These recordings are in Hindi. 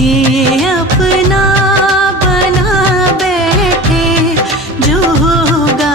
तुम्हें अपना बना बैठे, जो होगा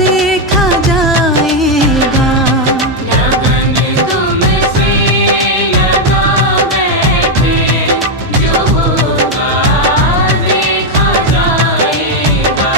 देखा जाएगा। लगन तुमसे लगा बैठे, जो होगा देखा जाएगा।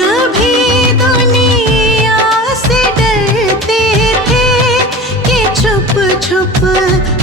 कभी दुनिया से डरते थे कि छुप छुप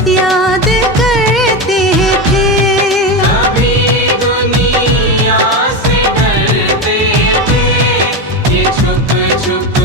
याद करते थे। कभी दुनिया से डरते थे कि छुप छुप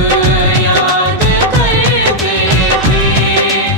याद करते थे।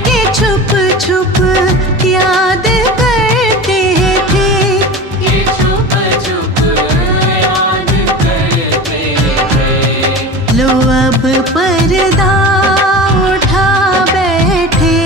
कि छुप छुप याद करते थे। कि छुप छुप याद करते थे। लो अब पर्दा उठा बैठे,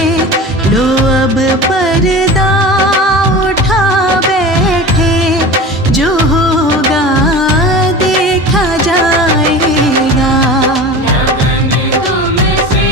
लो अब पर्दा उठा बैठे, जो होगा देखा जाएगा। लगन तुमसे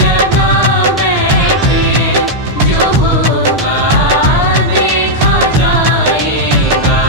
लगा बैठे, जो होगा देखा जाएगा।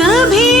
कभी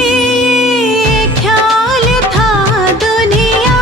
ख्याल था दुनिया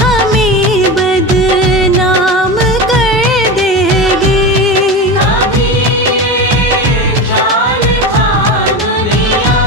हमें बदनाम कर देगी। कभी ख्याल था दुनिया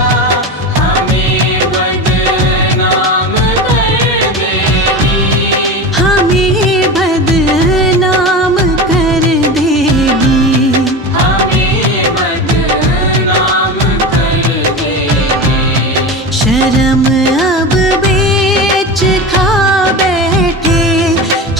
हमें बदनाम कर देगी। हमें बदनाम कर देगी। हमें बदनाम कर देगी। शर्म अब बेच खा बैठे,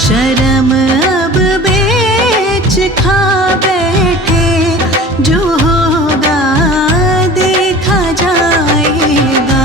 शर्म अब बेच खा बैठे, जो होगा देखा जाएगा।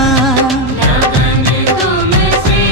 लगन तुमसे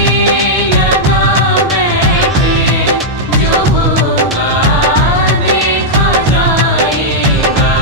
लगा बैठे, जो होगा देखा जाएगा।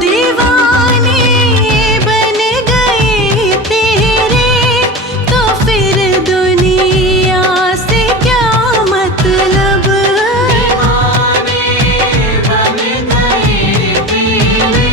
दीवाने बन गए तेरे, तो फिर दुनिया से क्या मतलब। दीवाने बन गए तेरे,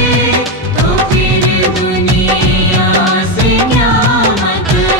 तो फिर दुनिया से क्या मतलब।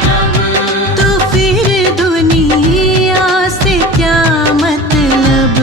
तो फिर दुनिया से क्या मतलब।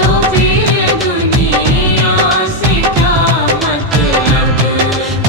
तो फिर दुनिया से क्या मतलब।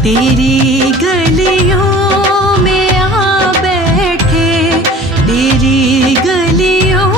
तेरी गलियों में आ बैठे, तेरी गलियों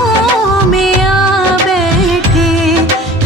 में आ बैठे,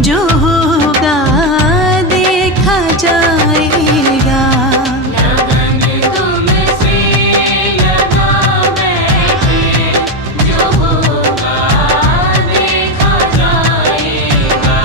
जो होगा देखा जाएगा। लगन तुमसे लगा बैठे, जो होगा देखा जाएगा।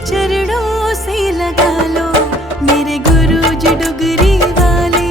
चरणों से लगा लो मेरे गुरुजी डुगरी वाले।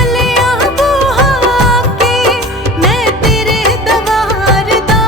मलिया बुहा के मैं तेरे दवार दा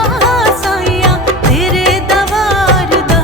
साइया तेरे दवार दा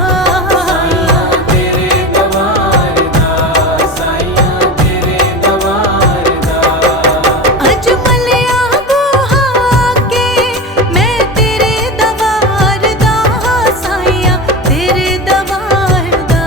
तेरे दवार दा साइया तेरे दवार दा अज मलिया बुहा के मैं तेरे दवार दा साइया तेरे दवार दा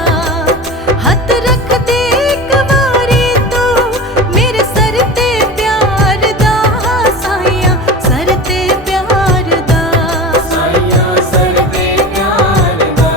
हथ रख दे एक वारी तू मेरे सर ते प्यार दा साइया सर ते प्यार दा साइया सर ते प्यार दा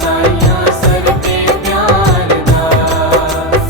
साइया सर ते प्यार दा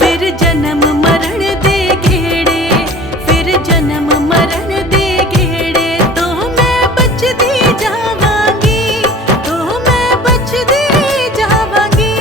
फिर जन्म मरण दे घेड़े फिर जन्म मरण दे घेड़े तो मैं बचदी जावांगी तो मैं बचदी जावांगी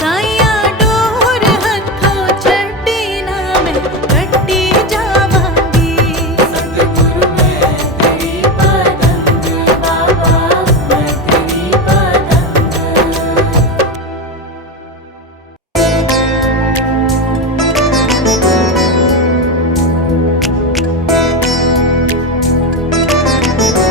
साइया डोर हथों छड्डी ना मैं कट्टी जावांगी सतगुरु मैं तेरी पतंग बाबा मैं तेरी पतंग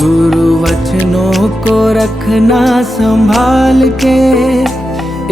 गुरु वचनों को रखना संभाल के,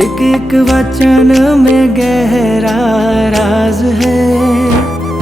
एक एक वचन में गहरा राज है।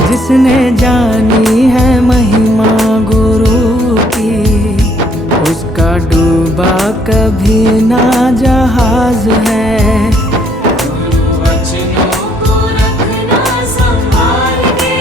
जिसने जानी है महिमा गुरु की, उसका डूबा कभी ना जहाज है। गुरु वचनों को रखना संभाल के,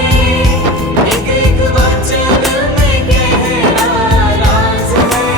एक एक वचन में गहरा राज है।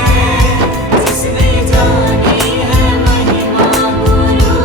जिसने जानी है महिमा गुरु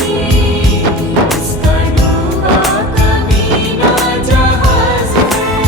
की, उसका डूबा कभी ना जहाज है।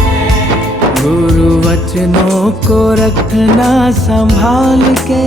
गुरु वचनों को रखना संभाल के।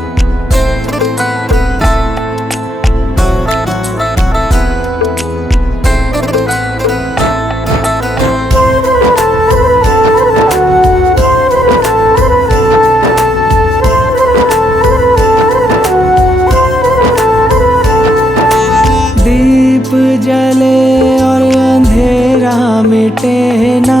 दीप जले और अंधेरा मिटे ना,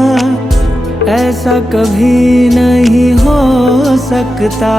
ऐसा कभी नहीं हो सकता।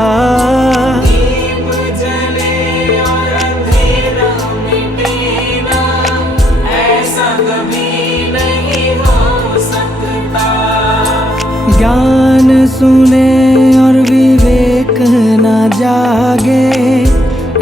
दीप जले और अंधेरा मिटे ना, ऐसा कभी नहीं हो सकता। ज्ञान सुने और विवेक न जागे,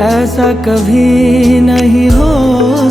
ऐसा कभी नहीं हो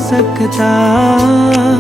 सकता।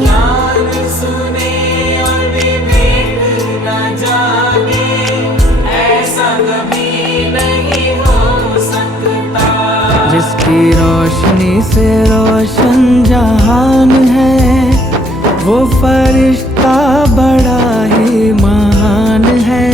ज्ञान सुने और विवेक न जागे, ऐसा कभी नहीं हो सकता। जिसकी रोशनी से रोशन जहान है, वो फरिश्ता बड़ा ही महान है।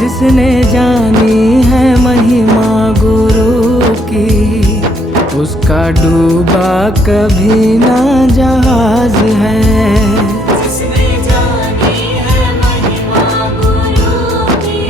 जिसने जानी है महिमा गुरु की, उसका डूबा कभी ना जहाज है। जिसने जानी है महिमा गुरु की,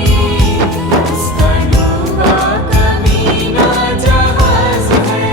उसका डूबा कभी ना जहाज है।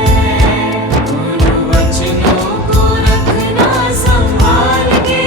गुरु वचनों को रखना संभाल के,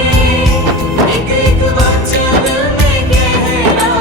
एक एक वचन में गहरा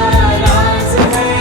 राज है।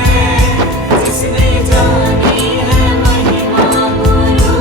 जिसने जानी है महिमा गुरु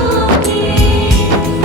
की,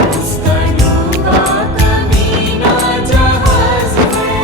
उसका डूबा कभी ना जहाज है।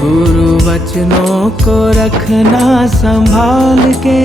गुरु वचनों को रखना संभाल के।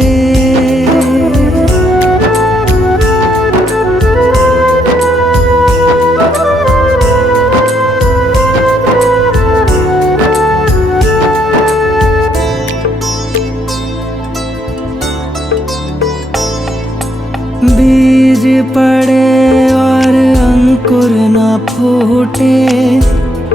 बीज पड़े और अंकुर न फूटे,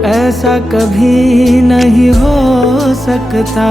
ऐसा कभी नहीं हो सकता।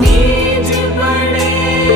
बीज पड़े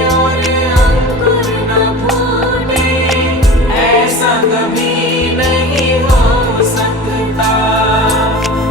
और अंकुर न फूटे,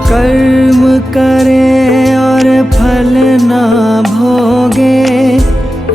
कर्म करे और फल ना भोगे,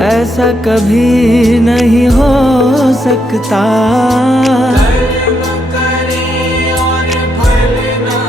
ऐसा कभी नहीं हो सकता। कर्म करे और फल ना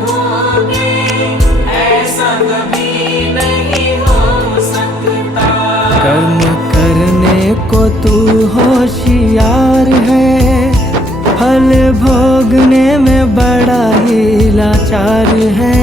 भोगे, ऐसा कभी नहीं हो सकता। कर्म करने को तू होशियार है, फल भोगने में बड़ा ही लाचार है।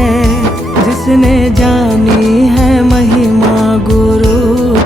जिसने जानी है महिमा गुरु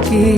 की,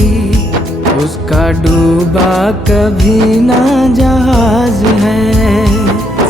उसका डूबा कभी ना जहाज है।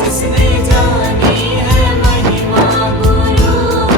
जिसने जानी है महिमा गुरु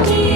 की,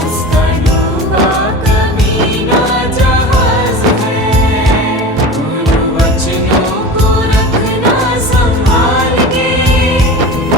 उसका डूबा कभी ना जहाज है। गुरु वचनों को रखना संभाल के,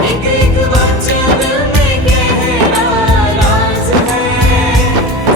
एक एक वचन में गहरा राज है।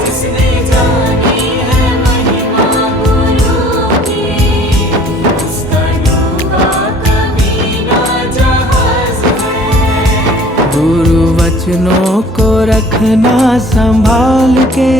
जिसने जानी है महिमा गुरु की, उसका डूबा कभी ना जहाज है। गुरु वचनों को रखना संभाल के।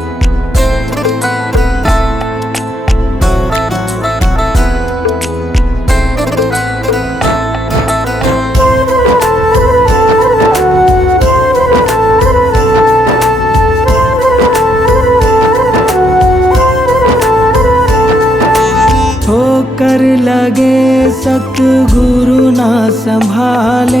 होकर लगे सतगुरु ना संभाले,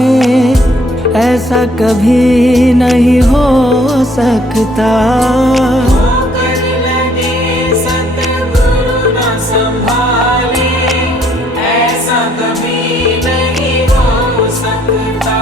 ऐसा कभी नहीं हो सकता। होकर लगे सतगुरु ना संभाले, ऐसा कभी नहीं हो सकता।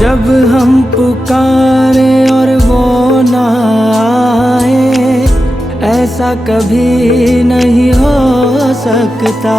जब हम पुकारे और वो ना आए, ऐसा कभी नहीं हो सकता।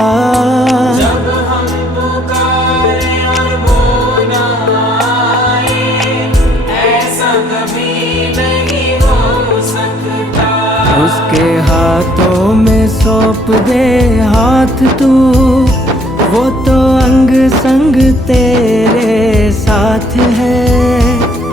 जब हम पुकारे और वो ना आए, ऐसा कभी नहीं हो सकता। उसके हाथों में सौंप दे हाथ तू, वो तो अंग संग तेरे साथ है।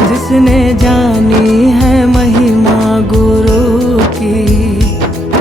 जिसने जानी है महिमा गुरु की,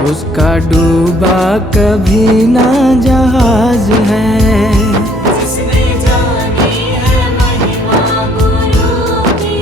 उसका डूबा कभी ना जहाज है। जिसने जानी है महिमा गुरु की,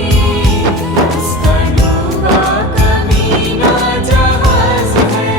उसका डूबा कभी ना जहाज है।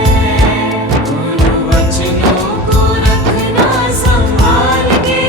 गुरु वचनों को रखना संभाल के,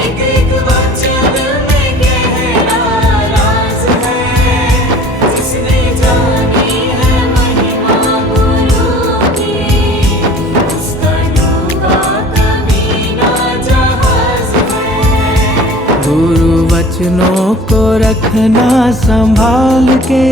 एक एक वचन में गहरा राज है। जिसने जानी है महिमा गुरु की, उसका डूबा कभी ना जहाज है। गुरु वचनों को रखना संभाल के।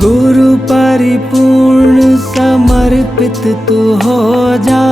गुरु परिपूर्ण समर्पित तू हो जा,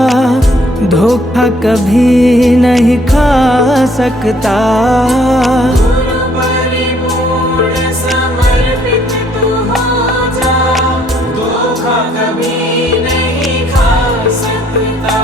धोखा कभी नहीं खा सकता। गुरु परिपूर्ण समर्पित तू हो जा, धोखा कभी नहीं खा सकता।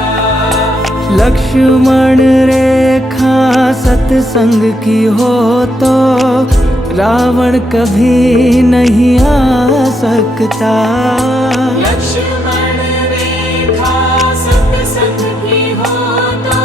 लक्ष्मण रेखा सत्संग की हो तो, रावण कभी नहीं आ सकता। लक्ष्मण रेखा सत्संग की हो तो,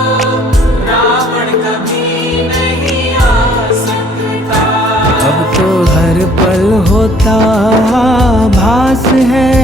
रावण कभी नहीं आ सकता। अब तो हर पल होता भास है,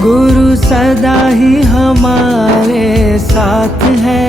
गुरु सदा ही हमारे साथ है।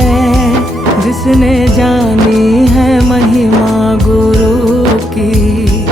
जिसने जानी है महिमा गुरु की,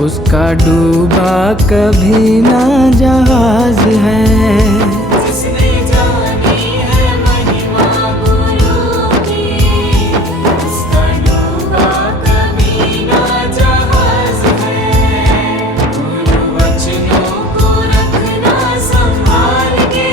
उसका डूबा कभी ना जहाज है। जिसने जानी है महिमा गुरु की, उसका डूबा कभी ना जहाज है। गुरु वचनों को रखना संभाल के,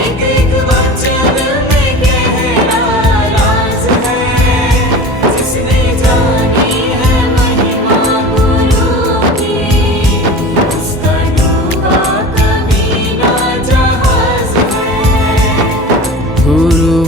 एक एक वचन में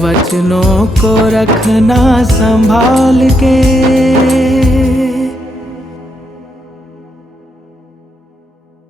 वचनों को रखना संभाल के।